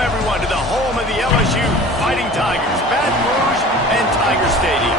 Welcome, everyone, to the home of the LSU Fighting Tigers, Baton Rouge and Tiger Stadium.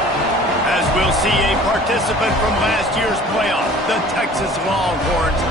As we'll see a participant from last year's playoff, the Texas Longhorns,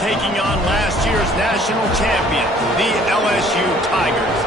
taking on last year's national champion, the LSU Tigers.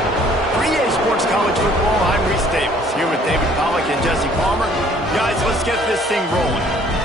For EA Sports College Football, I'm Reese Davis, here with David Pollack and Jesse Palmer. Guys, let's get this thing rolling.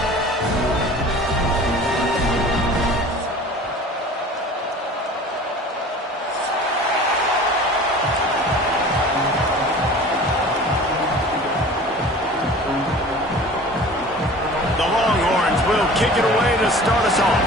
Kick it away to start us off.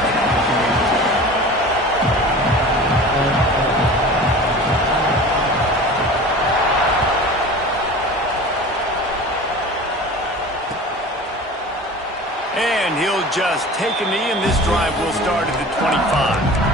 And he'll just take a knee, and this drive will start at the 25.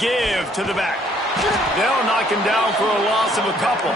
Give to the back. They'll knock him down for a loss of a couple.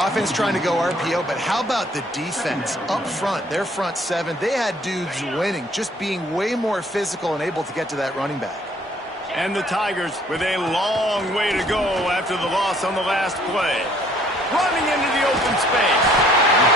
Offense trying to go RPO, but how about the defense up front? Their front seven, they had dudes winning, just being way more physical and able to get to that running back. And the Tigers with a long way to go after the loss on the last play. Running into the open space.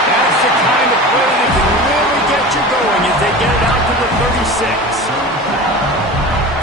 That's the kind of play that can really get you going as they get it out to the 36.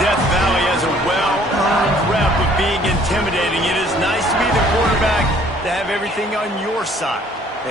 Death Valley has a well-earned rep of being intimidating. It is nice to be the quarterback, to have everything on your side.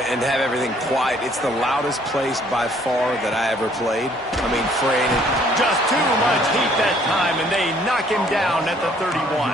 And to have everything quiet. It's the loudest place by far that I ever played. I mean, Frayne. Just too much heat that time, and they knock him down at the 31.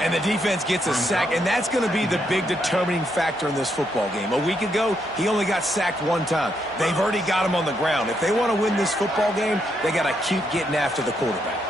And the defense gets a sack, and that's going to be the big determining factor in this football game. A week ago, he only got sacked one time. They've already got him on the ground. If they want to win this football game, they got to keep getting after the quarterback.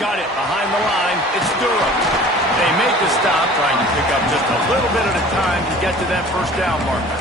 Got it behind the line. It's Durham. They make the stop, trying to pick up just a little bit at a time to get to that first down marker.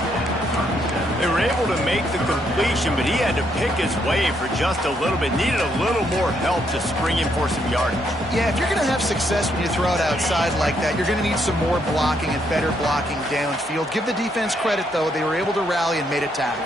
They were able to make the completion, but he had to pick his way for just a little bit. Needed a little more help to spring him for some yardage. Yeah, if you're going to have success when you throw it outside like that, you're going to need some more blocking and better blocking downfield. Give the defense credit, though. They were able to rally and made a tackle.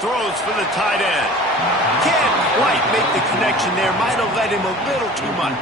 Throws for the tight end. Can't quite make the connection there. Might have led him a little too much.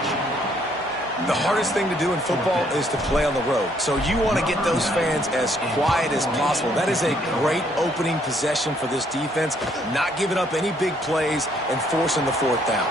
The hardest thing to do in football is to play on the road. So you want to get those fans as quiet as possible. That is a great opening possession for this defense. Not giving up any big plays and forcing the fourth down.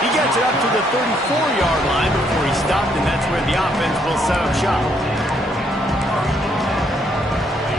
He gets it up to the 34-yard line before he stopped, and that's where the offense will set up shop.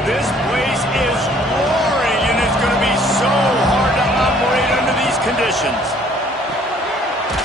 This place is roaring, and it's going to be so hard to operate under these conditions.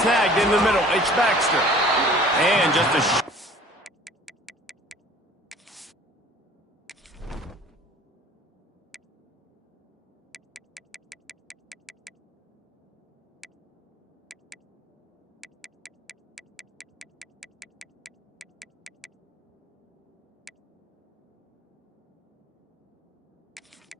Snagged in the middle. It's Baxter. And just a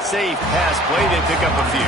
safe pass play. They pick up a few.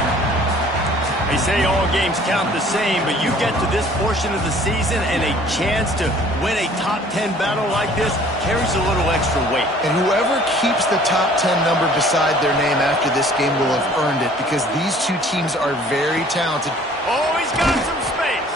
They say all games count the same, but you get to this portion of the season and a chance to win a top 10 battle like this carries a little extra weight. And whoever keeps the top 10 number beside their name after this game will have earned it, because these two teams are very talented. Oh, he's got some space.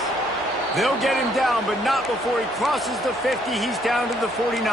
They'll get him down, but not before he crosses the 50. He's down to the 49.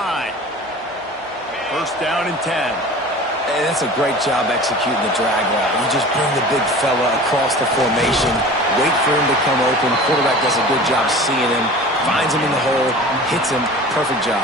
First down and 10. And that's a great job executing the drag route. You just bring the big fella across the formation, wait for him to come open. Quarterback does a good job seeing him, finds him in the hole, hits him. Perfect job.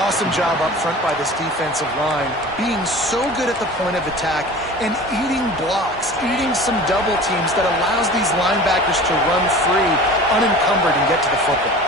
Awesome job up front by this defensive line, being so good at the point of attack and eating blocks, eating some double teams that allows these linebackers to run free, unencumbered, and get to the football.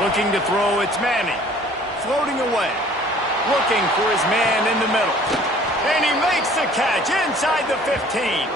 Looking to throw, it's Manning. Floating away. Looking for his man in the middle. And he makes the catch inside the 15.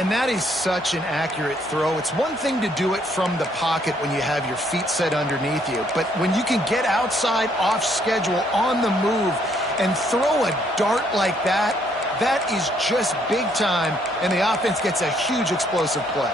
And that is such an accurate throw. It's one thing to do it from the pocket when you have your feet set underneath you, but when you can get outside, off schedule, on the move, and throw a dart like that, that is just big time, and the offense gets a huge explosive play.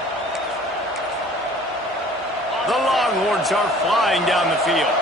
The Longhorns are flying down the field.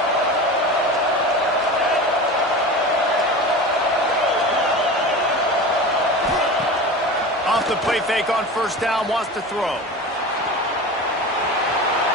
Off the play fake on first down, wants to throw.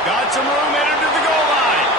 Got some room, headed to the goal line.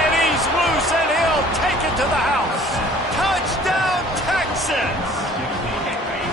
And he's loose, and he'll take it to the house. Touchdown, Texans!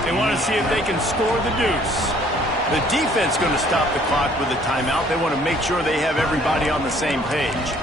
They want to see if they can score the deuce. The defense going to stop the clock with a timeout. They want to make sure they have everybody on the same page.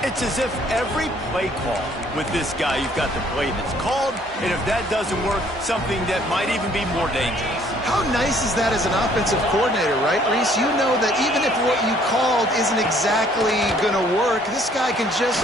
It's as if every play call with this guy, you've got the play that's called, and if that doesn't work, something that might even be more dangerous. How nice is that as an offensive coordinator, right, Reese? You know that even if what you called isn't exactly going to work, this guy can just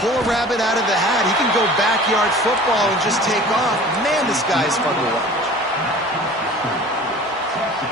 pull a rabbit out of the hat. He can go backyard football and just take off. Man, this guy is fun to watch.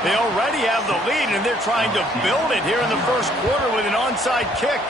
They already have the lead, and they're trying to build it here in the first quarter with an onside kick.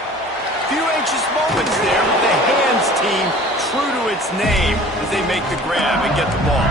Few anxious moments there, but the hands team true to its name as they make the grab and get the ball.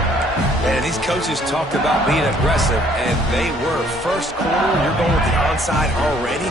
And these coaches talked about being aggressive, and they were. First quarter, you're going with the onside already.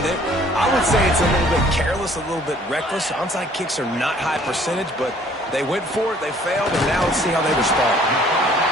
I would say it's a little bit careless, a little bit reckless. Onside kicks are not high percentage, but they went for it, they failed, and now let's see how they respond.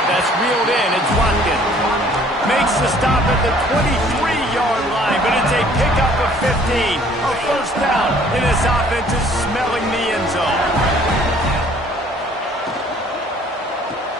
That's reeled in. It's Watkins. Makes the stop at the 23-yard line, but it's a pickup of 15. A first down, and this offense is smelling the end zone.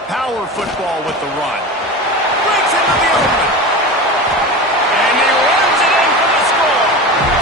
Power football with the run. Breaks into the open. And he runs it in for the score.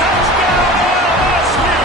Touchdown, LSU.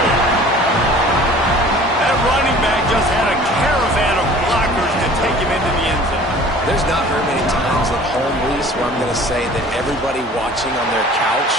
That running back just had a caravan of blockers to take him into the end zone. There's not very many times at home, Reese, where I'm going to say that everybody watching on their couch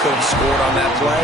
could have scored on that play.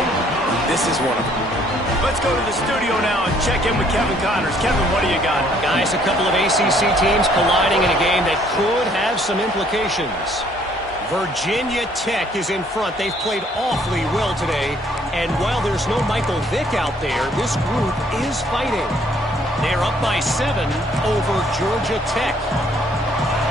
This is one of them. Let's go to the studio now and check in with Kevin Connors. Kevin, what do you got? Guys, a couple of ACC teams colliding in a game that could have some implications. Virginia Tech is in front. They've played awfully well today. And while there's no Michael Vick out there, this group is fighting. They're up by 7 over Georgia Tech.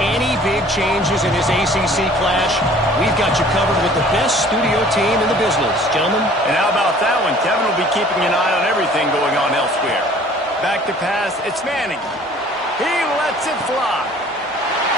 Any big changes in this ACC clash, we've got you covered with the best studio team in the business, gentlemen. And how about that one? Kevin will be keeping an eye on everything going on elsewhere. Back to pass, it's Manning. He lets it fly.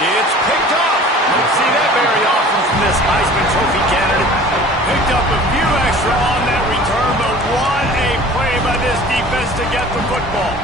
It's picked off. Don't see that very often from this Heisman Trophy candidate. Picked up a few extra on that return, but what a play by this defense to get the football.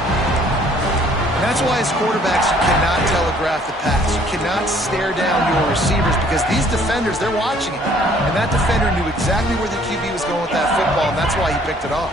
That's why as quarterbacks, you cannot telegraph the pass. You cannot stare down your receivers because these defenders, they're watching it. And that defender knew exactly where the QB was going with that football, and that's why he picked it off.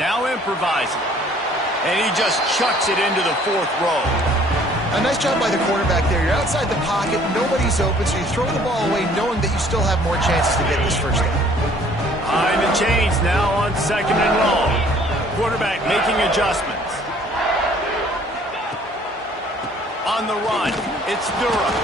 Now improvising. And he just chucks it into the fourth row. A nice job by the quarterback there. You're outside the pocket, nobody's open, so you throw the ball away knowing that you still have more chances to get this first down. Behind the chains now on 2nd and long. Quarterback making adjustments. On the run, it's Durham.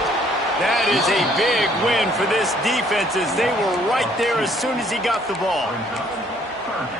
That is a big win for this defense as they were right there as soon as he got the ball.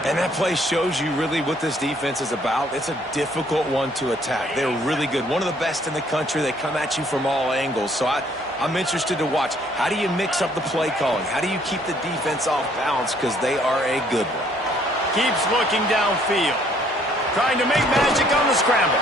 And that play shows you really what this defense is about. It's a difficult one to attack. They're really good. One of the best in the country. They come at you from all angles. So I'm interested to watch. How do you mix up the play calling? How do you keep the defense off balance? Because they are a good one. Keeps looking downfield. Trying to make magic on the scramble.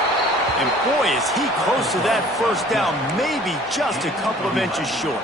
And boy, is he close to that first down. Maybe just a couple of inches short.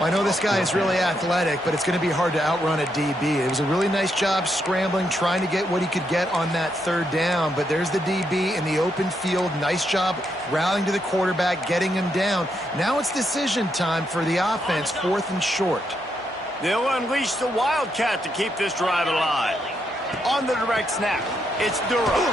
I know this guy is really athletic, but it's going to be hard to outrun a DB. It was a really nice job scrambling, trying to get what he could get on that third down. But there's the DB in the open field. Nice job rallying to the quarterback, getting him down. Now it's decision time for the offense, 4th and short. They'll unleash the Wildcat to keep this drive alive. On the direct snap, it's Durham.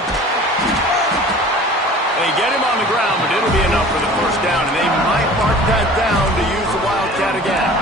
They get him on the ground, but it'll be enough for the first down, and they might mark that down to use the Wildcat again.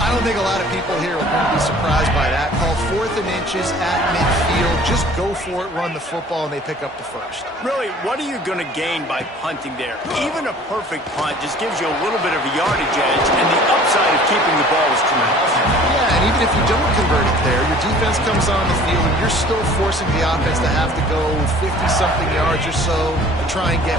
I don't think a lot of people here are going to be surprised by that call 4th and inches at midfield. Just go for it, run the football, and they pick up the first. Really, what are you going to gain by punting there? Even a perfect punt just gives you a little bit of a yardage edge, and the upside of keeping the ball is tremendous. Yeah, and even if you don't convert it there, your defense comes on the field, and you're still forcing the offense to have to go 50-something yards or so to try and get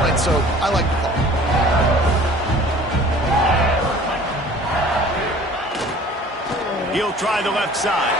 points. So I like the call. He'll try the left side.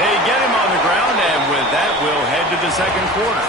They get him on the ground, and with that, we'll head to the second quarter.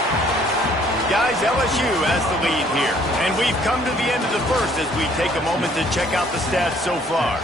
Guys, LSU has the lead here, and we've come to the end of the first as we take a moment to check out the stats so far.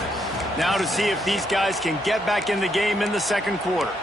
Now to see if these guys can get back in the game in the second quarter.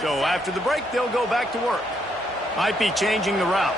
So after the break, they'll go back to work. Might be changing the route.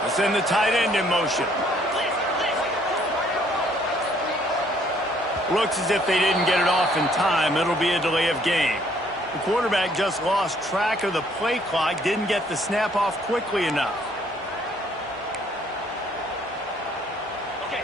They'll send the tight end in motion. Looks as if they didn't get it off in time. It'll be a delay of game. The quarterback just lost track of the play clock, didn't get the snap off quickly enough.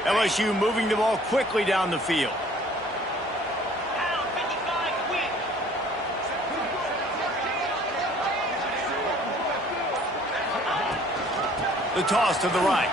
LSU moving the ball quickly down the field. The toss to the right.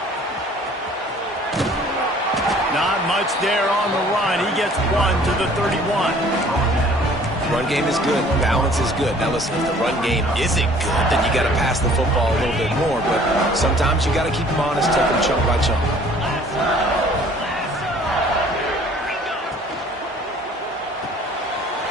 Not much there on the run. He gets one to the 31. Run game is good. Balance is good. Now listen, if the run game isn't good, then you got to pass the football a little bit more. But sometimes you got to keep them honest, take them chunk by chunk.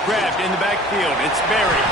Grabbed in the backfield. It's Berry.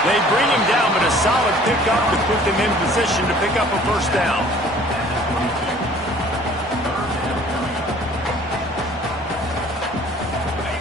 They bring him down, but a solid pickup to put them in position to pick up a first down.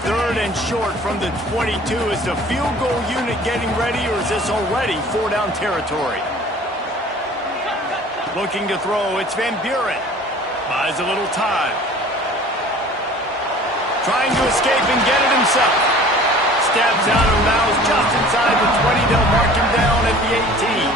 Third and short from the 22. Is the field goal unit getting ready, or is this already 4-down territory? Looking to throw, it's Van Buren. Buys a little time. Trying to escape and get it himself. Steps out of bounds just inside the 20. They'll mark him down at the 18.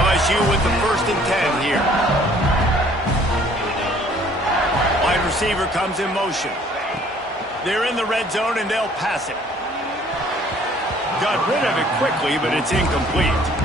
LSU with the 1st and 10 here. Wide receiver comes in motion. They're in the red zone, and they'll pass it. Got rid of it quickly, but it's incomplete.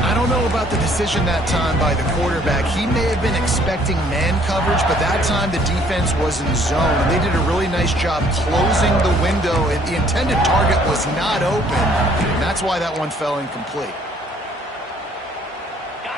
I don't know about the decision that time by the quarterback. He may have been expecting man coverage, but that time the defense was in zone. And they did a really nice job closing the window, and the intended target was not open. And that's why that one fell incomplete.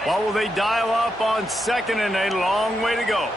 What will they dial up on 2nd and a long way to go?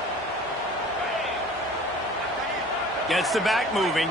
Gets the back moving.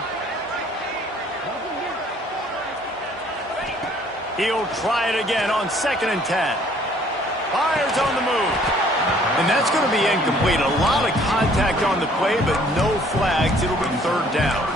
He'll try it again on 2nd and 10. Fires on the move. And that's going to be incomplete. A lot of contact on the play, but no flags. It'll be 3rd down.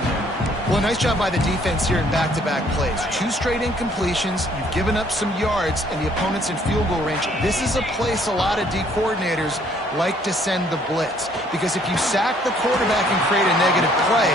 Well, nice job by the defense here in back-to-back plays. 2 straight incompletions. You've given up some yards, and the opponent's in field goal range. This is a place a lot of D coordinators like to send the blitz. Because if you sack the quarterback and create a negative play,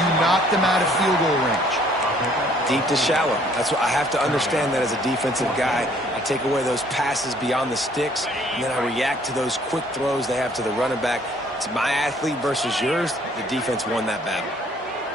you knock them out of field goal range. Deep to shallow. That's what I have to understand that as a defensive guy. I take away those passes beyond the sticks, and then I react to those quick throws they have to the running back. It's my athlete versus yours. The defense won that battle.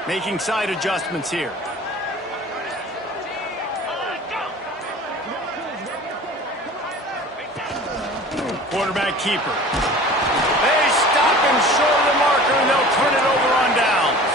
Making side adjustments here. Quarterback keeper. They stop him short of the marker, and they'll turn it over on downs.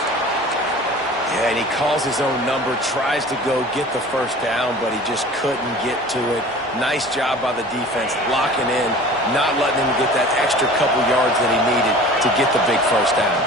Yeah, and he calls his own number, tries to go get the first down, but he just couldn't get to it. Nice job by the defense, locking in, not letting him get that extra couple yards that he needed to get the big first down.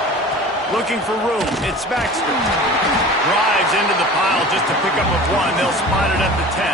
Looking for room. It's Baxter. Drives into the pile just to pick up a 1. They'll spot it at the 10.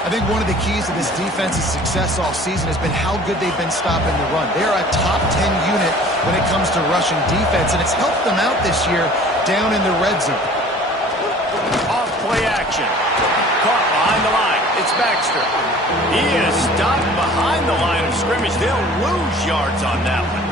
I think one of the keys to this defense's success all season has been how good they've been stopping the run. They are a top 10 unit when it comes to rushing defense, and it's helped them out this year down in the red zone. Off play action. Caught behind the line. It's Baxter. He is stopped behind the line of scrimmage. They'll lose yards on that one.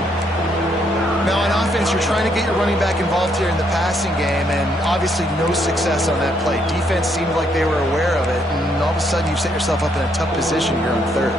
Now, on offense, you're trying to get your running back involved here in the passing game, and obviously no success on that play. Defense seemed like they were aware of it, and all of a sudden you've set yourself up in a tough position here on third.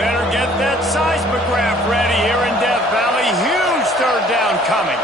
Better get that seismograph ready here in Death Valley. Huge third down coming.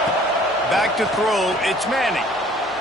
Back to throw, it's Manning.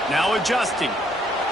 Now adjusting.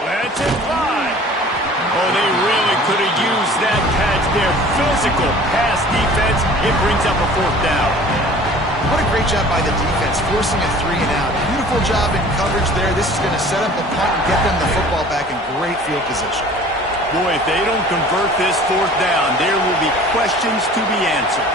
Let's it fly. Oh, they really could have used that catch there. Physical pass defense. It brings up a fourth down. What a great job by the defense, forcing a 3 and out. Beautiful job in coverage there. This is going to set up the punt and get them the football back in great field position. Boy, if they don't convert this fourth down, there will be questions to be answered.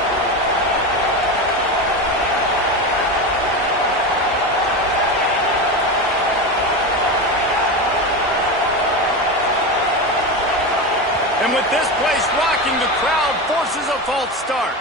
And with this place rocking, the crowd forces a false start.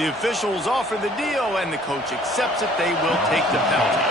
The officials offer the deal, and the coach accepts it. They will take the penalty.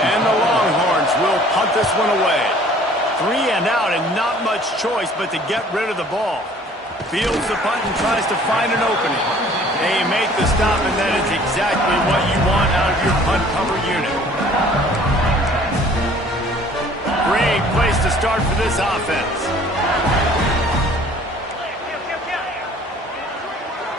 And the Longhorns will punt this one away. 3 and out, and not much choice but to get rid of the ball. Fields the punt and tries to find an opening. They make the stop, and that is exactly what you want out of your punt cover unit. Great place to start for this offense.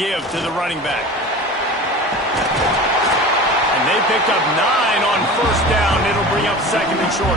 Give to the running back. And they picked up 9 on first down. It'll bring up second and short.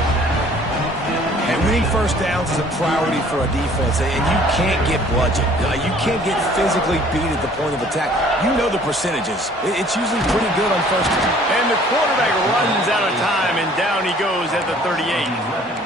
And winning first downs is a priority for a defense, and you can't get bludgeoned. You can't get physically beat at the point of attack. You know the percentages. It's usually pretty good on first down. And the quarterback runs out of time, and down he goes at the 38.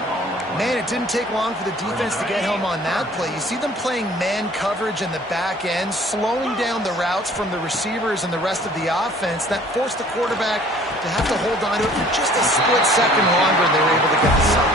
Man, it didn't take long for the defense to get home on that play. You see them playing man coverage in the back end, slowing down the routes from the receivers and the rest of the offense. That forced the quarterback to have to hold on to it for just a split second longer, and they were able to get the stop.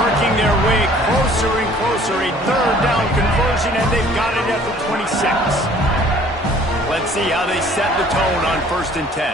Working their way closer and closer, a third down conversion, and they've got it at the 26. Let's see how they set the tone on 1st and 10.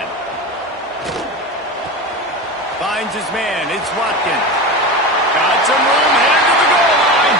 Finds his man, it's Watkins. Got some room, headed to the goal line.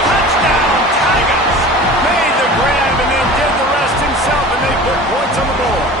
Touchdown, Tigers! Made the grab and then did the rest himself, and they put points on the board.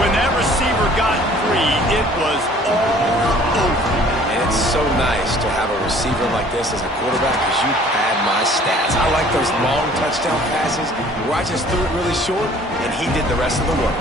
When that receiver got free, it was all over. And it's so nice to have a receiver like this as a quarterback because you pad my stats. I like those long touchdown passes where I just threw it really short, and he did the rest of the work.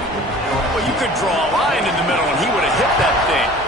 Well, you could draw a line in the middle, and he would have hit that thing.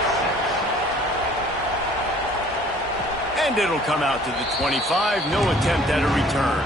And it'll come out to the 25. No attempt at a return.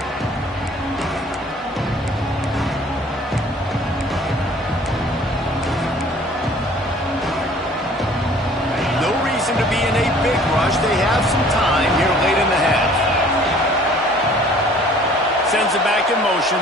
No reason to be in a big rush. They have some time here late in the half. Sends it back in motion.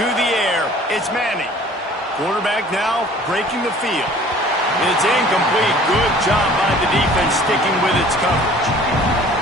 To the air. It's Manning. Quarterback now breaking the field. It's incomplete. Good job by the defense sticking with its coverage.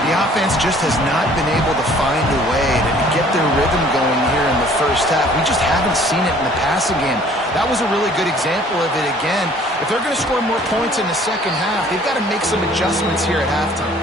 The offense just has not been able to find a way to get their rhythm going here in the first half. We just haven't seen it in the passing game. That was a really good example of it again. If they're going to score more points in the second half, they've got to make some adjustments here at halftime.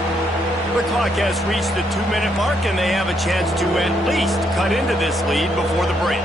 The clock has reached the 2-minute mark, and they have a chance to at least cut into this lead before the break.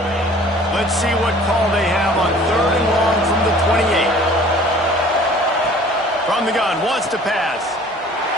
Let's see what call they have on 3rd and long from the 28. From the gun, wants to pass.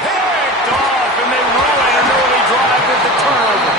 Picked off, and they ruin an early drive with the turnover.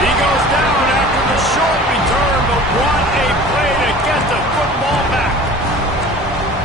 He goes down after the short return, but what a play to get the football back.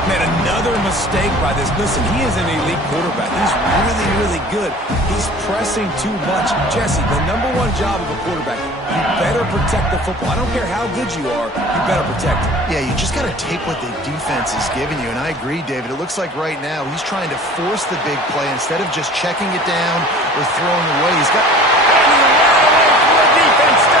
Man, another mistake by this. Listen, he is an elite quarterback. He's really, really good. He's pressing too much. Jesse, the #1 job of a quarterback, you better protect the football. I don't care how good you are, you better protect it. Yeah, you just got to take what the defense is giving you, and I agree, David. It looks like right now he's trying to force the big play instead of just checking it down or throwing away. He's got... And he ran away from the defense to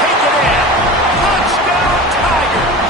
take it in. Touchdown, Tigers!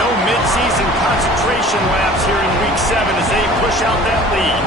No midseason concentration laps here in Week 7 as they push out that lead.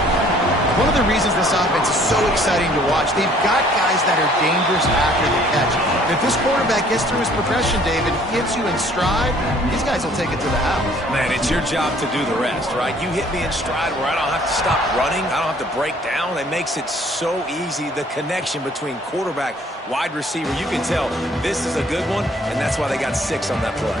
one of the reasons this offense is so exciting to watch, they've got guys that are dangerous after the catch. And if this quarterback gets through his progression, David, hits you in stride, these guys will take it to the house. Man, it's your job to do the rest, right? You hit me in stride where I don't have to stop running. I don't have to break down. It makes it so easy, the connection between quarterback, wide receiver. You can tell this is a good one, and that's why they got 6 on that play.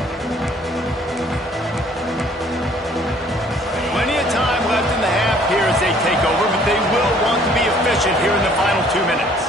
Plenty of time left in the half here as they take over, but they will want to be efficient here in the final 2 minutes.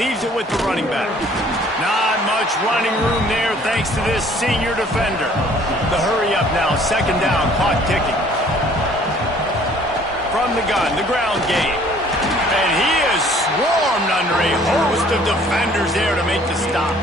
Leaves it with the running back. Not much running room there thanks to this senior defender. The hurry up now, 2nd down, clock ticking. From the gun, the ground game. And he is swarmed under a host of defenders there to make the stop.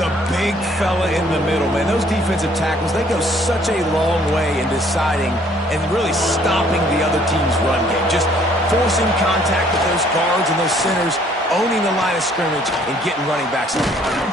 The big fella in the middle, man. Those defensive tackles, they go such a long way in deciding and really stopping the other team's run game. Just forcing contact with those guards and those centers, owning the line of scrimmage, and getting running backs on fire.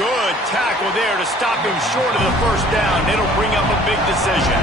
Good tackle there to stop him short of the 1st down. It'll bring up a big decision.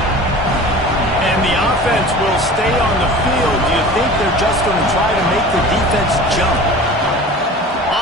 And the offense will stay on the field. Do you think they're just going to try to make the defense jump?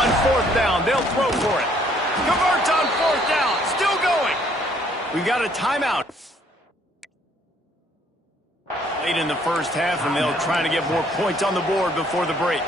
On 4th down, they'll throw for it. Converts on 4th down. Still going. We've got a timeout. Late in the 1st half, and they'll try to get more points on the board before the break.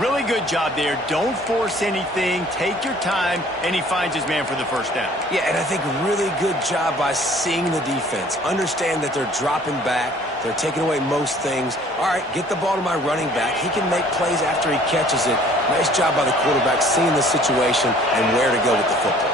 Really good job there. Don't force anything. Take your time, and he finds his man for the 1st down. Yeah, and I think really good job by seeing the defense. Understand that they're dropping back. They're taking away most things. All right, get the ball to my running back. He can make plays after he catches it. Nice job by the quarterback seeing the situation and where to go with the football.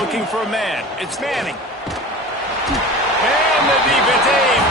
Looking for a man. It's Manning. And the defense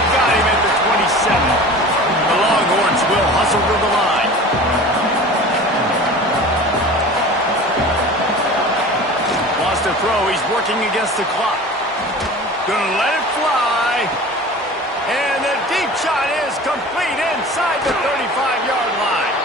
got him at the 27. The Longhorns will hustle to the line. Lost a throw. He's working against the clock. Gonna let it fly. And the deep shot is complete inside the 35-yard line.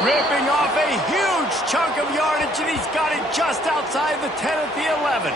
Ripping off a huge chunk of yardage, and he's got it just outside the 10 at the 11.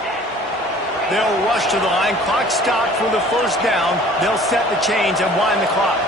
They'll rush to the line. Clock stopped for the 1st down. They'll set the chains and wind the clock.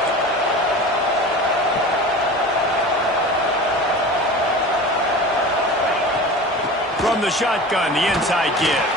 From the shotgun, the inside give.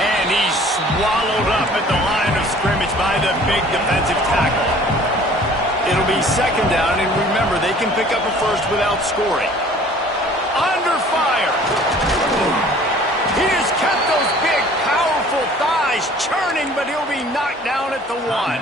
And he's swallowed up at the line of scrimmage by the big defensive tackle. It'll be 2nd down, and remember, they can pick up a 1st without scoring. Under fire. He has kept those big, powerful thighs churning, but he'll be knocked down at the 1.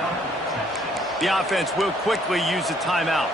The offense will quickly use a timeout.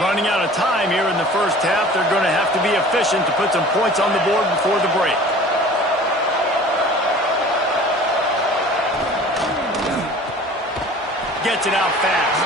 Running out of time here in the 1st half. They're going to have to be efficient to put some points on the board before the break. Gets it out fast.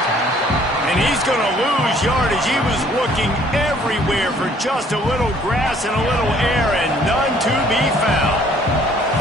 And he's going to lose yardage. He was looking everywhere for just a little grass and a little air, and none to be found.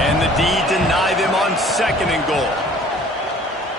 And the D deny them on 2nd and goal.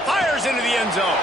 Fires into the end zone.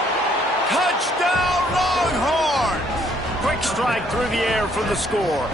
Touchdown, Longhorns! Quick strike through the air for the score.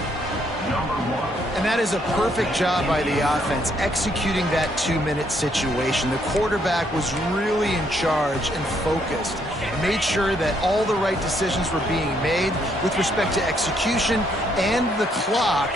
And that is a perfect job by the offense, executing that 2-minute situation. The quarterback was really in charge and focused, made sure that all the right decisions were being made with respect to execution and the clock.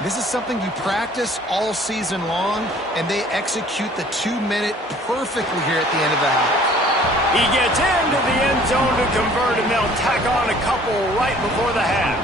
This is something you practice all season long, and they execute the 2-minute perfectly here at the end of the half. He gets into the end zone to convert, and they'll tack on a couple right before the half.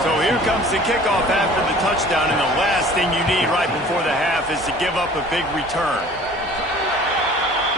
So here comes the kickoff after the touchdown, and the last thing you need right before the half is to give up a big return.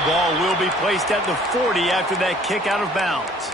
Ball will be placed at the 40 after that kick out of bounds.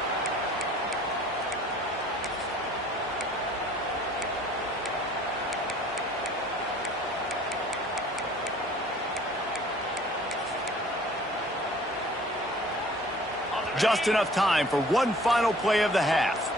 Just enough time for one final play of the half.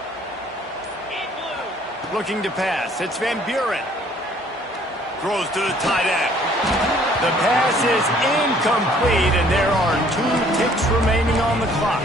Looking to pass. It's Van Buren. Throws to the tight end. The pass is incomplete, and there are 2 ticks remaining on the clock.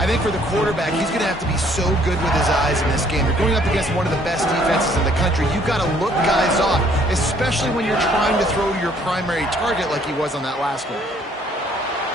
I think for the quarterback, he's going to have to be so good with his eyes in this game. They're going up against one of the best defenses in the country. country. You've got to look guys off, especially when you're trying to throw to your primary target like he was on that last one.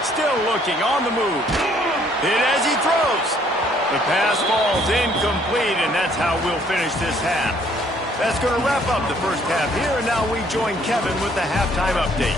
Still looking on the move. Hit as he throws. The pass falls incomplete, and that's how we'll finish this half. That's going to wrap up the first half here, and now we join Kevin with the halftime update.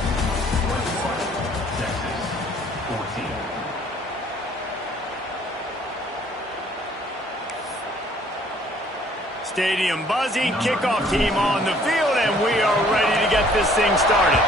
Stadium buzzing, kickoff team on the field, and we are ready to get this thing started.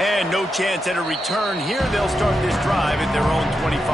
And no chance at a return here. They'll start this drive at their own 25.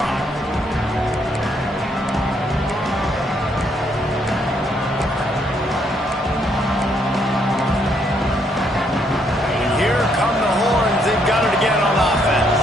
And here come the horns. They've got it again on offense.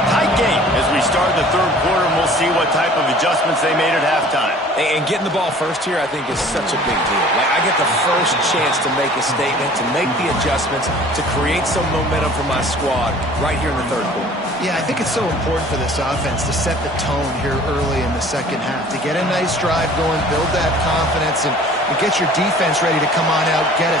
Tight game as we start the third quarter, and we'll see what type of adjustments they made at halftime. And getting the ball first here, I think, is such a big deal. Like, I get the first chance to make a statement, to make the adjustments, to create some momentum for my squad right here in the third quarter. Yeah, I think it's so important for this offense to set the tone here early in the second half, to get a nice drive going, build that confidence, and get your defense ready to come on out, get a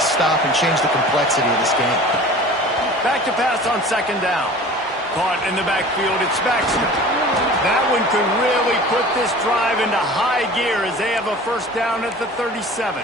stop, and change the complexity of this game. Back to pass on second down. Caught in the backfield, it's Baxter. That one could really put this drive into high gear as they have a first down at the 37.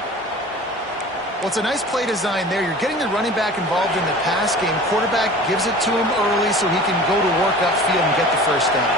Well, it's a nice play design there. You're getting the running back involved in the pass game. Quarterback gives it to him early so he can go to work upfield and get the first down.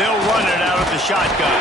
They'll run it out of the shotgun.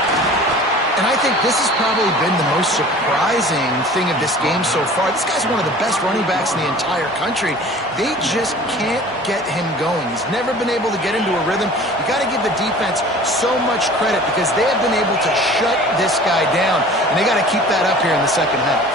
And I think this has probably been the most surprising thing of this game so far. This guy's one of the best running backs in the entire country. They just can't get him going. He's never been able to get into a rhythm. You got to give the defense so much credit because they have been able to shut this guy down, and they got to keep that up here in the second half.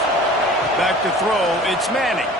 Back to throw, it's Manning.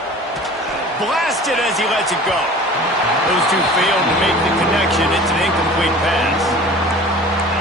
Blasted as he lets it go. Those two failed to make the connection. It's an incomplete pass.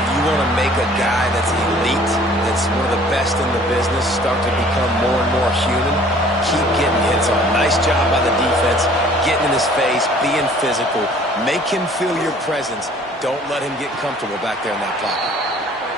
You want to make a guy that's elite, that's one of the best in the business, start to become more and more human, keep getting hits on. Nice job by the defense, getting in his face, being physical. Make him feel your presence. Don't let him get comfortable back there in that pocket.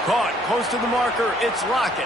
Caught close to the marker, it's Lockett.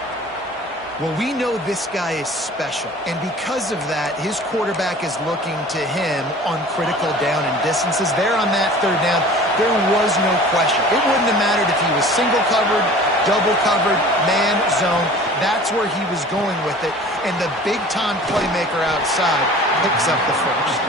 Well, we know this guy is special, and because of that, his quarterback is looking to him on critical down and distances. There on that third down, there was no question. It wouldn't have mattered if he was single covered, double covered, man, zone. That's where he was going with it, and the big-time playmaker outside picks up the first.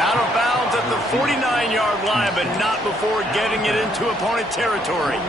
Out of bounds at the 49-yard line, but not before getting it into opponent territory.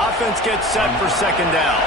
Offense gets set for second down.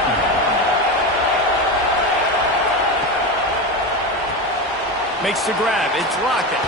Makes the grab. It's Lockett.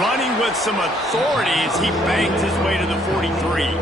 Running with some authority as he bangs his way to the 43.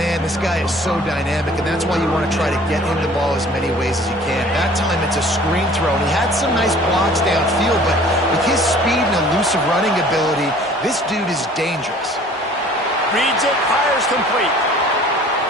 Man, this guy is so dynamic, and that's why you want to try to get him the ball as many ways as you can. That time, it's a screen throw, and he had some nice blocks downfield, but with his speed and elusive running ability, this dude is dangerous. Reads it, fires complete.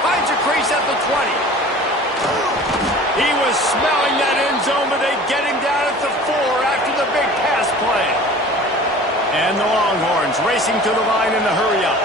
Finds a crease at the 20. He was smelling that end zone, but they get him down at the 4 after the big pass play. And the Longhorns racing to the line in the hurry-up.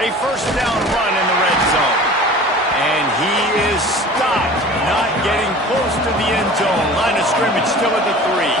A first down run in the red zone. And he is stopped, not getting close to the end zone. Line of scrimmage still at the 3.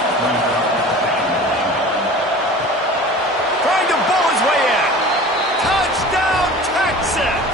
Trying to bull his way in. Touchdown, Texas!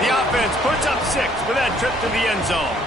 The offense puts up 6 with that trip to the end zone.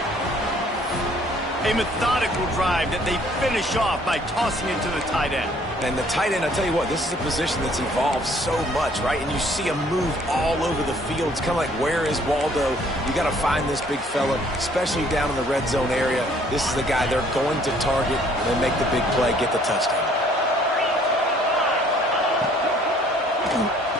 A methodical drive that they finish off by tossing it to the tight end. And the tight end, I tell you what, this is a position that's evolved so much, right? And you see him move all over the field. It's kind of like, where is Waldo? You got to find this big fella, especially down in the red zone area. This is the guy they're going to target and make the big play, get the touchdown.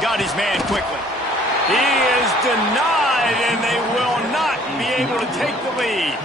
Got his man quickly. He is denied, and they will not be able to take the lead.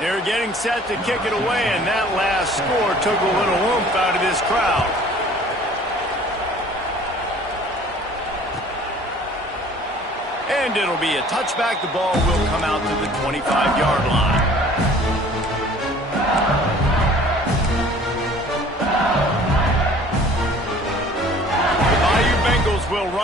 They're getting set to kick it away, and that last score took a little oomph out of this crowd. And it'll be a touchback. The ball will come out to the 25-yard line.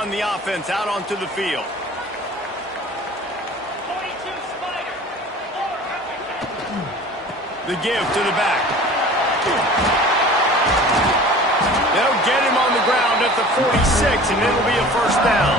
run the offense out onto the field. The give to the back. They'll get him on the ground at the 46, and it'll be a first down.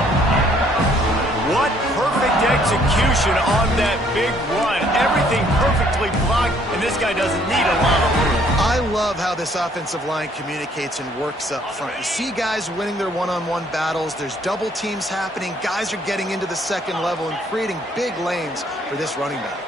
What perfect execution on that big run. Everything perfectly blocked, and this guy doesn't need a lot of room. I love how this offensive line communicates and works up front. You see guys winning their one-on-one battles. There's double teams happening. Guys are getting into the second level and creating big lanes for this running back.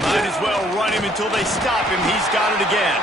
Might as well run him until they stop him. He's got it again.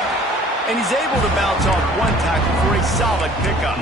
And he's able to bounce off one tackle for a solid pickup.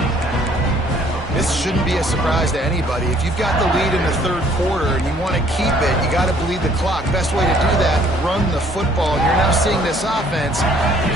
This shouldn't be a surprise to anybody. If you've got the lead in the third quarter and you want to keep it, you got to bleed the clock. Best way to do that, run the football. And you're now seeing this offense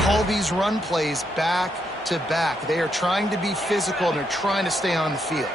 call these run plays back to back. They are trying to be physical, and they're trying to stay on the field.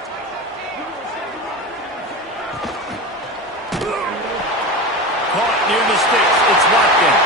Caught near the sticks. It's Watkins.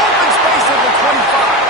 Open space at the 25.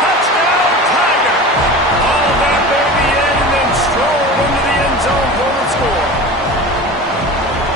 Touchdown, Tiger. All that baby in and then stroll into the end zone for the score.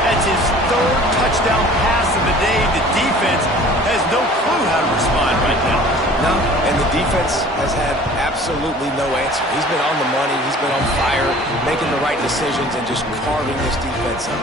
That's his third touchdown pass of the day. The defense has no clue how to respond right now. No, and the defense has had absolutely no answer. He's been on the money. He's been on fire, making the right decisions and just carving this defense up.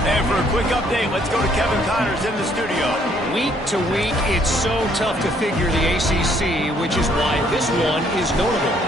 And for a quick update, let's go to Kevin Connors in the studio. Week to week, it's so tough to figure the ACC, which is why this one is notable.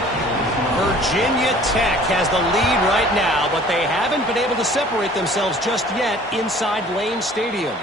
Virginia Tech has the lead right now, but they haven't been able to separate themselves just yet inside Lane Stadium.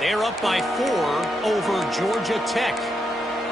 They're up by 4 over Georgia Tech.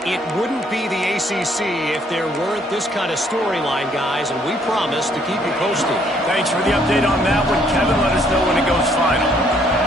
It wouldn't be the ACC if there weren't this kind of storyline, guys, and we promise to keep you posted. Thanks for the update on that one, Kevin. Let us know when it goes final.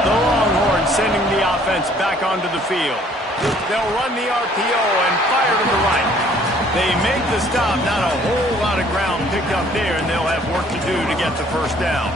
The Longhorns sending the offense back onto the field. They'll run the RPO and fire to the right. They make the stop, not a whole lot of ground picked up there, and they'll have work to do to get the first down.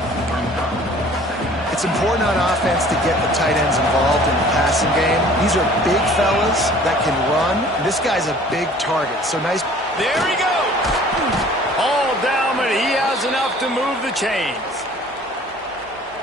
It's important on offense to get the tight ends involved in the passing game. These are big fellas that can run. This guy's a big target, so nice. There he goes. All down, but he has enough to move the chains.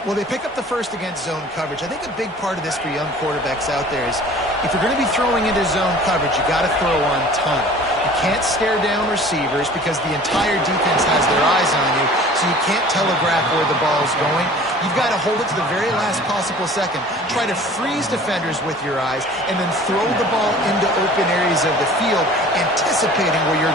Well, they pick up the first against zone coverage. I think a big part of this for young quarterbacks out there is if you're going to be throwing into zone coverage, you got to throw on time. You can't stare down receivers because the entire defense has their eyes on you, so you can't telegraph where the ball is going. You've got to hold it to the very last possible second. Try to freeze defenders with your eyes and then throw the ball into open areas of the field, anticipating where your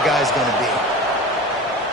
guy's going to be.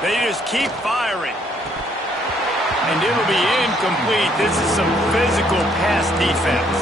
They just keep firing. And it'll be incomplete. This is some physical pass defense.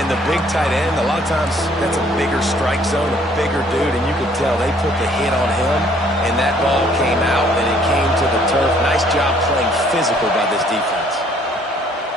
And the big tight end, a lot of times that's a bigger strike zone, a bigger dude, and you could tell they put the hit on him, and that ball came out, and it came to the turf. Nice job playing physical by this defense.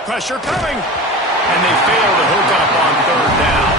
Pressure coming, and they fail to hook up on third down.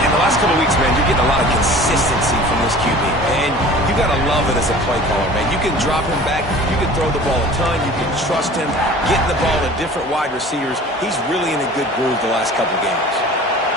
In the last couple of weeks, man, you're getting a lot of consistency from this QB, and you got to love it as a play caller, man. You can drop him back, you can throw the ball a ton, you can trust him, getting the ball to different wide receivers. He's really in a good groove the last couple of games.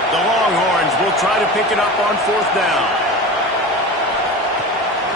The Longhorns will try to pick it up on fourth down.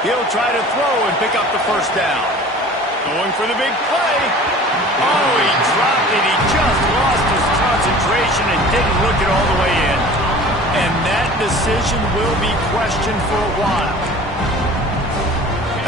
He'll try to throw and pick up the first down. Going for the big play. Oh, he dropped it. He just lost his concentration and didn't look it all the way in. And that decision will be questioned for a while.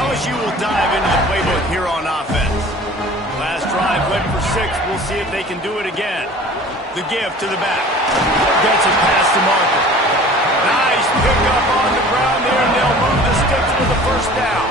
LSU will dive into the playbook here on offense. Last drive went for 6. We'll see if they can do it again. The give to the back. Gets it past the marker. Nice pickup on the ground there, and they'll move the sticks for the first down.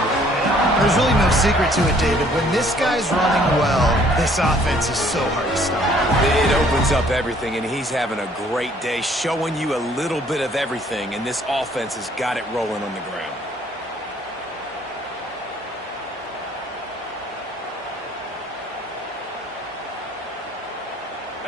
There's really no secret to it, David. When this guy's running well, this offense is so hard to stop. It opens up everything, and he's having a great day, showing you a little bit of everything, and this offense has got it rolling on the ground.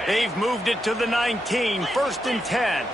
They've moved it to the 19, 1st and 10.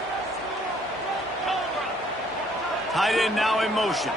Tight end now in motion.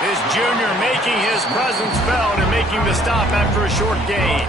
This junior making his presence felt and making the stop after a short gain.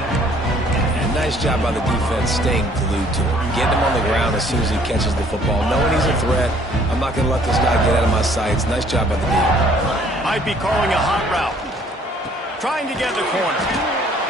And Nice job by the defense staying glued to him. Getting him on the ground as soon as he catches the football. Knowing he's a threat, I'm not going to let this guy get out of my sights. Nice job by the defense. Might be calling a hot route. Trying to get the corner.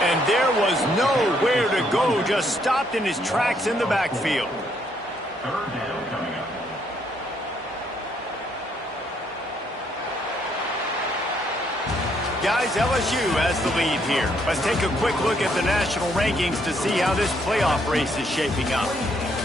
And there was nowhere to go. Just stopped in his tracks in the backfield. Third down coming up. Guys, LSU has the lead here. Let's take a quick look at the national rankings to see how this playoff race is shaping up.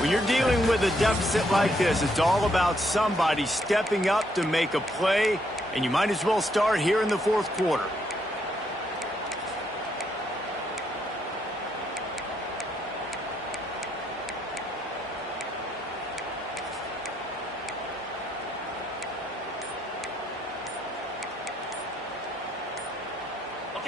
When you're dealing with a deficit like this, it's all about somebody stepping up to make a play, and you might as well start here in the fourth quarter.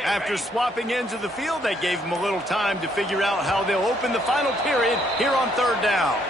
After swapping ends of the field, they gave them a little time to figure out how they'll open the final period here on third down.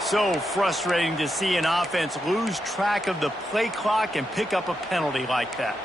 So frustrating to see an offense lose track of the play clock and pick up a penalty like that.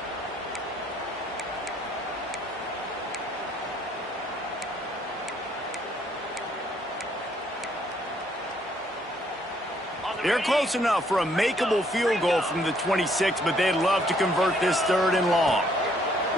They're close enough for a makeable field goal from the 26, but they'd love to convert this third and long.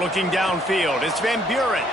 Looking downfield, it's Van Buren.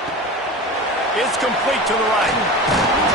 It's complete to the right.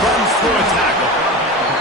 Runs through a tackle.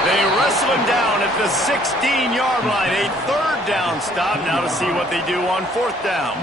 They wrestle him down at the 16-yard line. A third down stop. Now to see what they do on fourth down.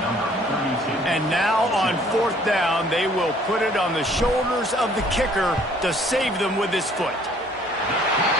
And now on fourth down, they will put it on the shoulders of the kicker to save them with his foot.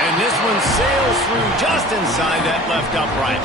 And this one sails through just inside that left upright.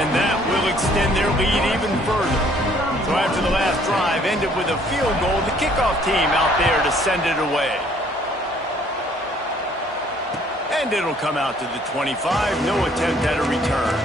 And that will extend their lead even further. So after the last drive ended with a field goal, the kickoff team out there to send it away. And it'll come out to the 25. No attempt at a return.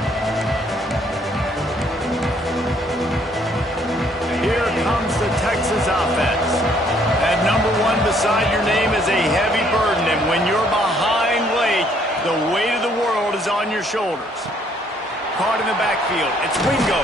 Here comes the Texas offense. At number one beside your name is a heavy burden. And when you're behind late, the weight of the world is on your shoulders. Caught in the backfield. It's Wingo.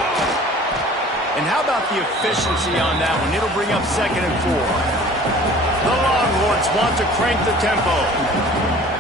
And how about the efficiency on that one? It'll bring up 2nd and 4. The Longhorns want to crank the tempo.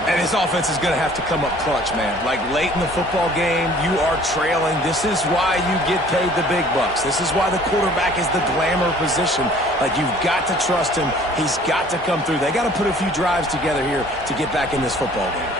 And his offense is going to have to come up clutch, man. Like late in the football game, you are trailing. This is why you get paid the big bucks. This is why the quarterback is the glamour position. Like, you've got to trust him. He's got to come through. They got to put a few drives together here to get back in this football game.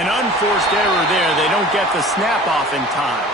An unforced error there. They don't get the snap off in time.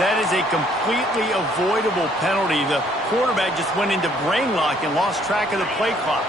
That is a completely avoidable penalty. The quarterback just went into brain lock and lost track of the play clock.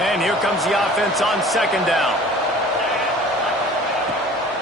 And here comes the offense on 2nd down.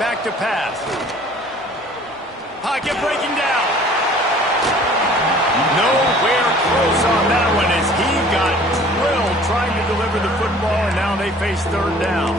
Back to pass. Pocket breaking down. Nowhere close on that one as he got drilled trying to deliver the football, and now they face third down.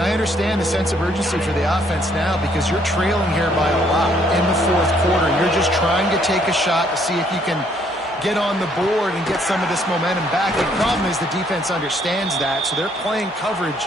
I understand the sense of urgency for the offense now because you're trailing here by a lot in the fourth quarter. You're just trying to take a shot to see if you can get on the board and get some of this momentum back. The problem is the defense understands that, so they're playing coverage,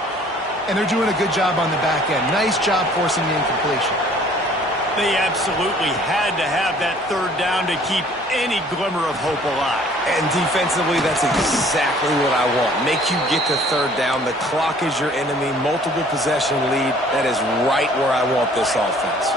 and they're doing a good job on the back end. Nice job forcing the incompletion. They absolutely had to have that third down to keep any glimmer of hope alive. And defensively, that's exactly what I want. Make you get to third down. The clock is your enemy. Multiple possession lead. That is right where I want this offense.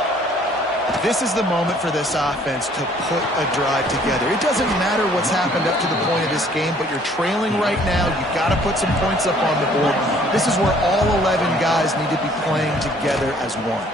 This is the moment for this offense to put a drive together. It doesn't matter what's happened up to the point of this game, but you're trailing right now. You've got to put some points up on the board. This is where all 11 guys need to be playing together as one.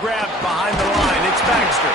Grabbed behind the line. It's Baxter.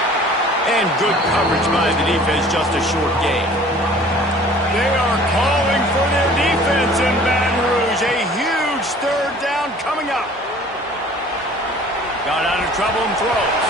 And good coverage by the defense. Just a short gain. They are calling for their defense in Baton Rouge. A huge third down coming up. Got out of trouble and throws.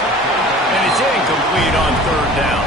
And it's incomplete on third down.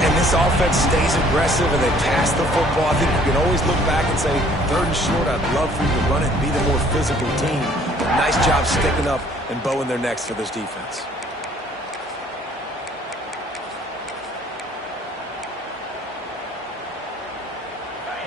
And this offense stays aggressive and they pass the football. I think you can always look back and say, 3rd and short, I'd love for you to run it and be the more physical team. But nice job sticking up and bowing their necks for this defense.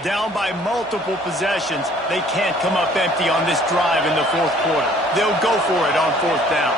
Down by multiple possessions, they can't come up empty on this drive in the fourth quarter. They'll go for it on fourth down.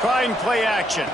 Trying play action.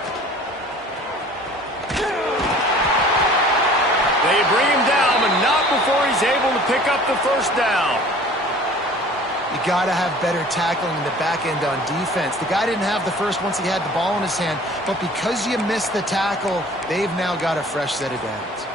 They bring him down, but not before he's able to pick up the first down. You got to have better tackling in the back end on defense. The guy didn't have the first once he had the ball in his hand, but because you missed the tackle, they've now got a fresh set of downs.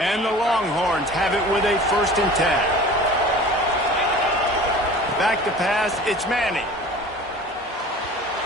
And the Longhorns have it with a 1st and 10. Back to pass, it's Manning.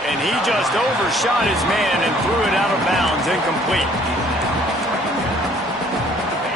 And he just overshot his man and threw it out of bounds, incomplete.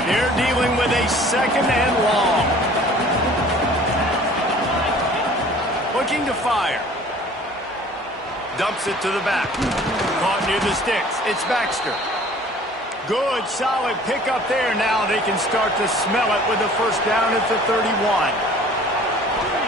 They're dealing with a 2nd and long. Looking to fire. Dumps it to the back. Caught near the sticks. It's Baxter. Good, solid pickup there. Now they can start to smell it with a first down at the 31.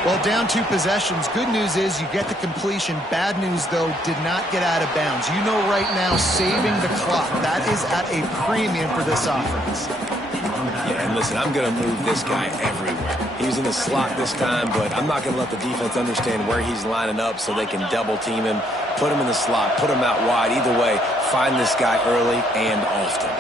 Well, down 2 possessions. Good news is you get the completion. Bad news, though, did not get out of bounds. You know right now, saving the clock. That is at a premium for this offense. Yeah, and listen, I'm going to move this guy everywhere. He's in the slot this time, but I'm not going to let the defense understand where he's lining up so they can double team him, put him in the slot, put him out wide. Either way, find this guy early and often.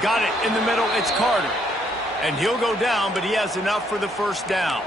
Got it in the middle. It's Carter. And he'll go down, but he has enough for the first down.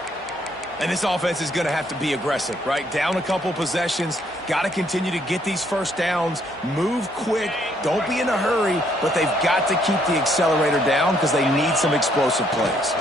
And this offense is going to have to be aggressive, right? Down a couple possessions, got to continue to get these first downs, move quick, don't be in a hurry, but they've got to keep the accelerator down because they need some explosive plays.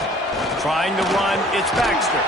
Trying to run, it's Baxter.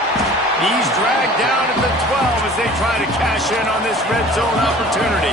He's dragged down at the 12 as they try to cash in on this red zone opportunity.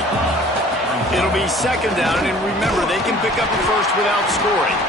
It'll be 2nd down, and remember, they can pick up a first without scoring.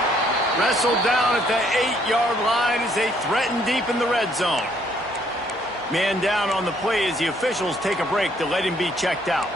Wrestled down at the 8-yard line as they threaten deep in the red zone. Man down on the play as the officials take a break to let him be checked out.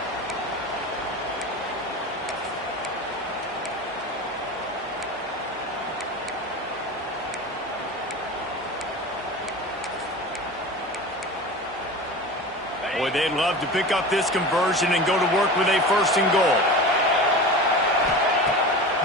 Boy, they'd love to pick up this conversion and go to work with a 1st and goal.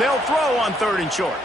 They'll throw on 3rd and short.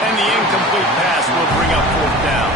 And the incomplete pass will bring up 4th down.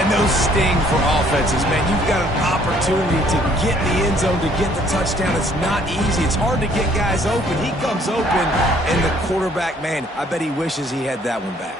And those sting for offenses, man. You've got an opportunity to get in the end zone, to get the touchdown. It's not easy. It's hard to get guys open. He comes open, and the quarterback, man, I bet he wishes he had that one back.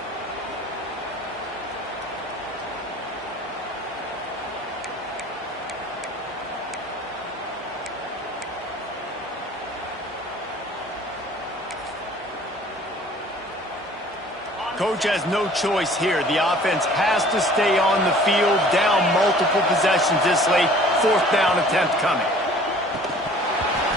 Coach has no choice here. The offense has to stay on the field, down multiple possessions this late. 4th down attempt coming.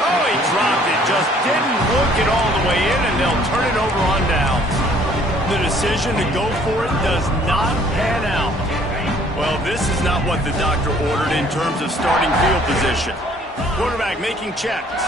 Oh, he dropped it. Just didn't look it all the way in, and they'll turn it over on downs. The decision to go for it does not pan out. Well, this is not what the doctor ordered in terms of starting field position. Quarterback making checks.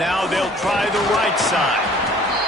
Now they'll try the right side.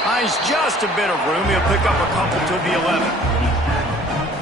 Finds just a bit of room. He'll pick up a couple to the 11.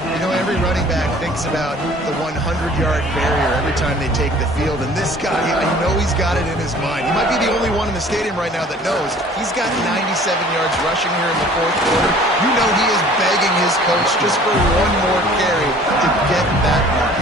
You know, every running back thinks about the 100-yard barrier every time they take the field. And this guy, I know he's got it in his mind. He might be the only one in the stadium right now that knows he's got 97 yards rushing here in the 4th quarter. You know he is begging his coach just for one more carry to get that mark.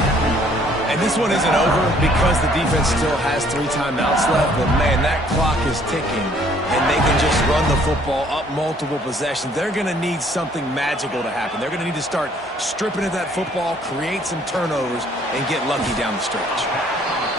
And this one isn't over because the defense still has 3 timeouts left. But, man, that clock is ticking. And they can just run the football up multiple possessions. They're going to need something magical to happen. They're going to need to start stripping at that football, create some turnovers, and get lucky down the stretch.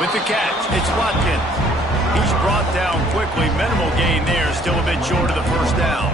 With the catch, it's Watkins. He's brought down quickly. Minimal gain there, still a bit short of the first down.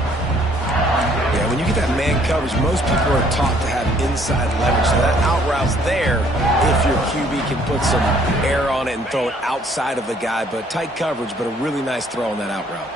Yeah, when you get that man coverage, most people are taught to have inside leverage. So that out route's there if your QB can put some air on it and throw it outside of the guy. But tight coverage, but a really nice throw on that out route.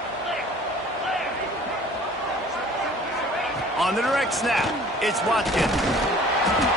On the direct snap, it's Watkins.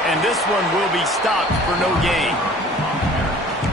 And this one will be stopped for no gain.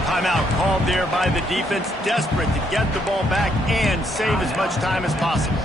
Timeout called there by the defense, desperate to get the ball back and save as much time as possible.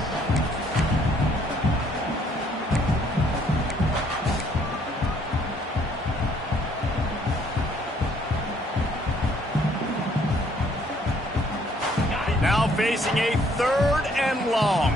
facing a 3rd and long.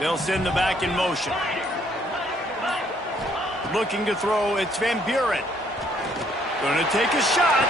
They'll send the back in motion. Looking to throw, it's Van Buren. Going to take a shot.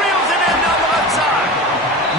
Reels it in on the left side.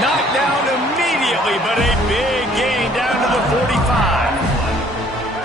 Knocked down immediately, but a big gain down to the 45.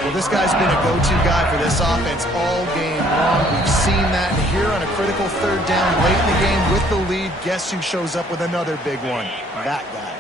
Well, this guy's been a go-to guy for this offense all game long. We've seen that here on a critical 3rd down late in the game with the lead. Guess who shows up with another big one? That guy.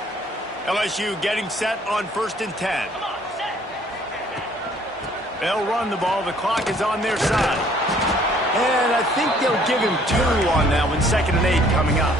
LSU getting set on 1st and 10. They'll run the ball. The clock is on their side. And I think they'll give him 2 on that one. 2nd and 8 coming up.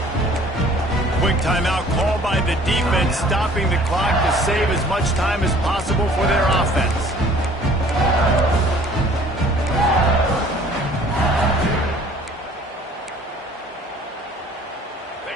Quick timeout called by the defense, stopping the clock to save as much time as possible for their offense.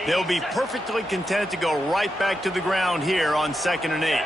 They'll be perfectly content to go right back to the ground here on 2nd and 8.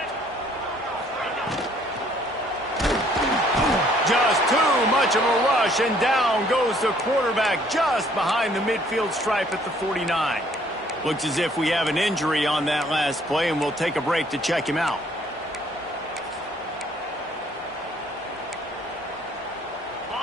Just too much of a rush, and down goes the quarterback just behind the midfield stripe at the 49. Looks as if we have an injury on that last play, and we'll take a break to check him out.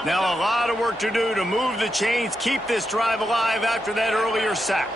Now a lot of work to do to move the chains, keep this drive alive after that earlier sack.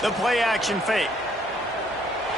The play action fake.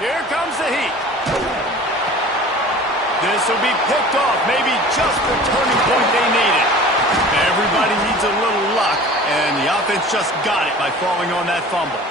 Here comes the heat. This will be picked off, maybe just the turning point they needed. Everybody needs a little luck, and the offense just got it by falling on that fumble.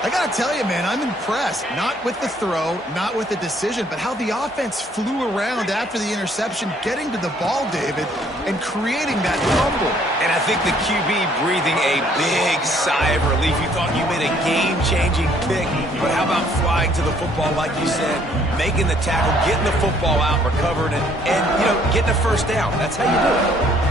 I got to tell you, man, I'm impressed. Not with the throw, not with the decision, but how the offense flew around after the interception, getting to the ball, David, and creating that fumble. And I think the QB breathing a big sigh of relief. You thought you made a game-changing pick, but how about flying to the football, like you said, making the tackle, getting the football out, recovering it, and, you know, getting a first down. That's how you do it.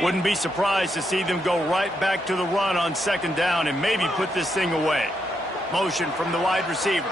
Wouldn't be surprised to see them go right back to the run on 2nd down and maybe put this thing away. Motion from the wide receiver.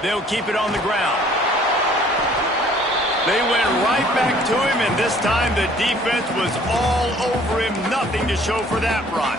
They'll keep it on the ground. They went right back to him, and this time the defense was all over him. Nothing to show for that run.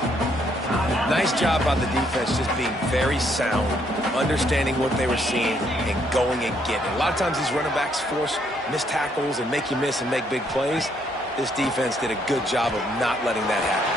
Nice job by the defense, just being very sound, understanding what they were seeing, and going and getting it. A lot of times these running backs force missed tackles and make you miss and make big plays. This defense did a good job of not letting that happen.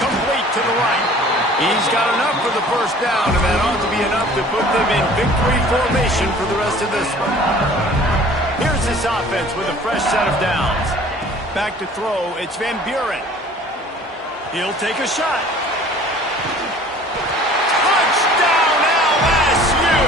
Complete to the right. He's got enough for the first down, and that ought to be enough to put them in victory formation for the rest of this one. Here's this offense with a fresh set of downs. Back to throw, it's Van Buren. He'll take a shot. Touchdown LSU!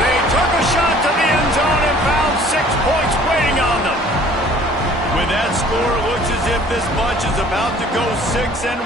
They took a shot to the end zone and found 6 points waiting on them. With that score, it looks as if this bunch is about to go 6-1.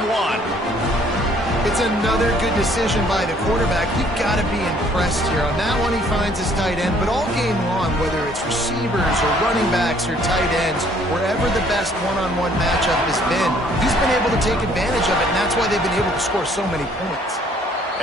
It's another good decision by the quarterback. You've got to be impressed here. On that one, he finds his tight end, but all game long, whether it's receivers or running backs or tight ends, wherever the best one-on-one matchup has been, he's been able to take advantage of it, and that's why they've been able to score so many points.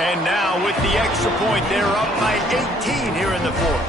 And now, with the extra point, they're up by 18 here in the 4th.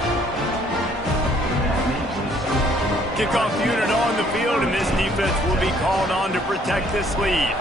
Kickoff unit on the field, and this defense will be called on to protect this lead.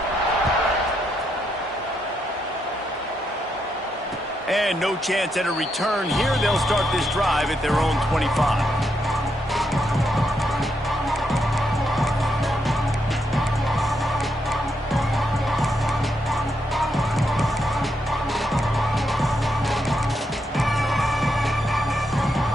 And no chance at a return here. They'll start this drive at their own 25.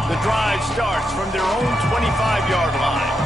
The drive starts from their own 25-yard line.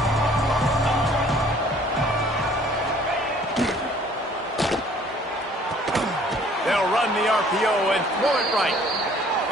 They'll run the RPO and throw it right.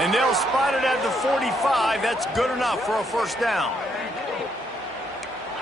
And they'll spot it at the 45. That's good enough for a first down.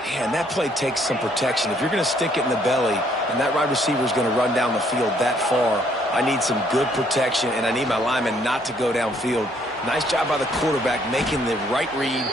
Man, that play takes some protection. If you're going to stick it in the belly and that wide receiver is going to run down the field that far, I need some good protection, and I need my lineman not to go downfield. Nice job by the quarterback making the right read,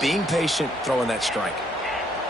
being patient, throwing that strike.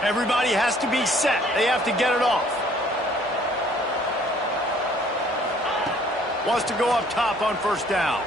Everybody has to be set. They have to get it off. Wants to go up top on first down.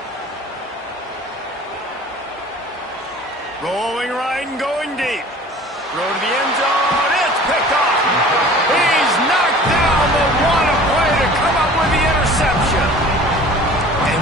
Rolling right and going deep. Throw to the end zone. It's picked off.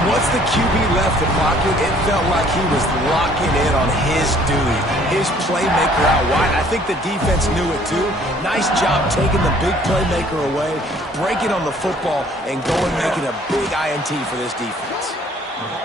once the QB left the pocket, it felt like he was locking in on his duty, his playmaker out wide. I think the defense knew it too. Nice job taking the big playmaker away, breaking on the football, and going making a big INT for this defense.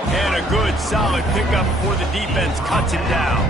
And a good, solid pickup before the defense cuts him down.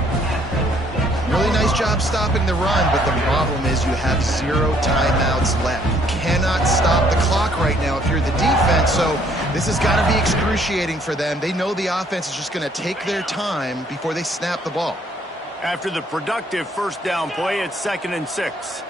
Really nice job stopping the run, but the problem is you have 0 timeouts left. You cannot stop the clock right now if you're the defense, so this has got to be excruciating for them. They know the offense is just going to take their time before they snap the ball. After the productive first down play, it's 2nd and 6.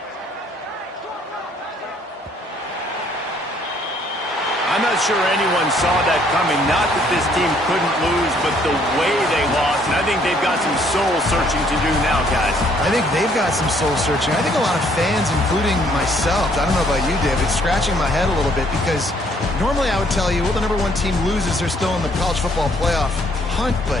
I'm not sure anyone saw that coming. Not that this team couldn't lose, but the way they lost. And I think they've got some soul-searching to do now, guys. I think they've got some soul-searching. I think a lot of fans, including myself, I don't know about you, David, scratching my head a little bit because normally I would tell you, well, the #1 team loses, they're still in the college football playoff hunt, but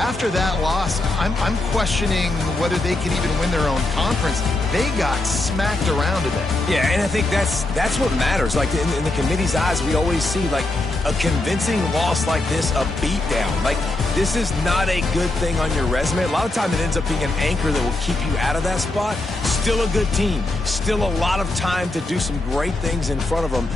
after that loss, I'm questioning whether they can even win their own conference. They got smacked around today. Yeah, and I think that's what matters. Like in the committee's eyes, we always see like a convincing loss like this, a beatdown. Like this is not a good thing on your resume. A lot of time it ends up being an anchor that will keep you out of that spot. Still a good team. Still a lot of time to do some great things in front of them.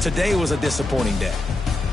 Today was a disappointing day.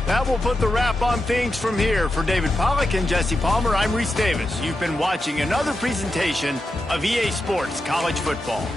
That will put the wrap on things from here. For David Pollack and Jesse Palmer, I'm Reese Davis. You've been watching another presentation of EA Sports College Football.